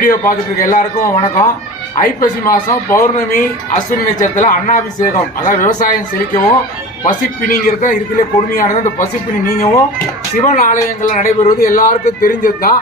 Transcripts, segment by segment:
Video பார்த்துட்டு இருக்க எல்லாருக்கும் வணக்கம். ஐப்பசி மாதம் பௌர்ணமி அஸ்வினி நட்சத்திரத்தில் அன்னாபிஷேகம், அதாவது விவசாயம் செழிக்கவும் பசிப்பினிங்கிறது தான் இருக்கிற கொடுமையானது. அந்த பசிப்பினி நீங்கவும் சிவன் ஆலயங்களில் நடைபெறுவது எல்லாருக்கும் தெரிஞ்சது தான்.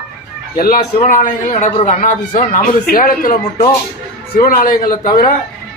எல்லா சிவன் ஆலயங்களிலும் நடைபெறும் அன்னாபிஷேகம் நமது சேலத்தில் மட்டும் சிவன் ஆலயங்களை தவிர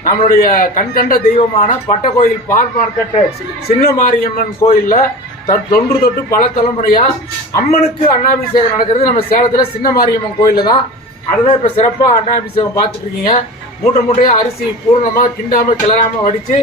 நம்மளுடைய கண்கண்ட தெய்வமான பட்டக்கோயில் பால் மார்க்கெட்டு சின்ன மாரியம்மன் கோயிலில் தொன்று தொட்டு பல தலைமுறையாக அம்மனுக்கு அன்னாபிஷேகம் நடக்கிறது நம்ம சேலத்தில் சின்ன மாரியம்மன் கோயிலில் தான். அதுதான் இப்போ சிறப்பாக அன்னாபிஷேகம் பார்த்துட்ருக்கீங்க. மூட்டை மூட்டையாக அரிசி பூர்ணமாக கிண்டாமல் கிளறாமல் வடித்து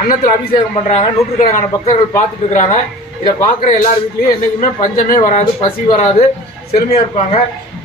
அன்னத்தில் அபிஷேகம் பண்ணுறாங்க. நூற்றுக்கணக்கான பக்தர்கள் பார்த்துட்டு இருக்கிறாங்க. இதை பார்க்குற எல்லார் வீட்லேயும் என்றைக்குமே பஞ்சமே வராது, பசி வராது, செழுமையாக இருப்பாங்க.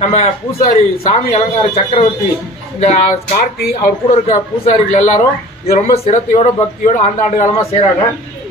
நம்ம பூசாரி சாமி அலங்கார சக்கரவர்த்தி இந்த கார்த்தி அவர் கூட இருக்க பூசாரிகள் எல்லாரும் இது ரொம்ப சிரத்தையோட பக்தியோட ஆண்டாண்டு காலமாக செய்கிறாங்க.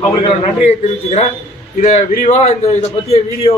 அவங்களுக்கு நான் நன்றியை தெரிவிச்சுக்கிறேன். இதை விரிவாக இதை பற்றிய வீடியோ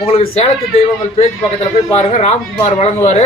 உங்களுக்கு சேலத்து தெய்வங்கள் பேஜ் பக்கத்தில் போய் பாருங்கள். ராம்குமார் வழங்குவார்.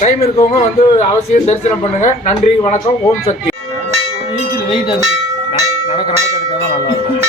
டைம் இருக்கவங்க அவசியம் தரிசனம் பண்ணுங்கள். நன்றி, வணக்கம், ஓம் சக்தி. நடக்க எடுத்தால் தான் நல்லா இருக்கும்.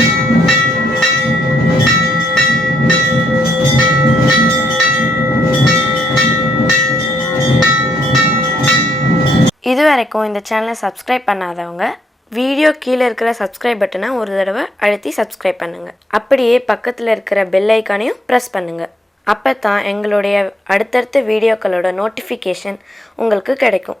இது வரைக்கும் இந்த சேனலை சப்ஸ்கிரைப் பண்ணாதவங்க வீடியோ கீழே இருக்கிற சப்ஸ்கிரைப் பட்டனை ஒரு தடவை அழுத்தி சப்ஸ்கிரைப் பண்ணுங்கள். அப்படியே பக்கத்தில் இருக்கிற பெல் ஐக்கானையும் ப்ரெஸ் பண்ணுங்கள். அப்போ தான் எங்களுடைய அடுத்தடுத்த வீடியோக்களோட நோட்டிஃபிகேஷன் உங்களுக்கு கிடைக்கும்.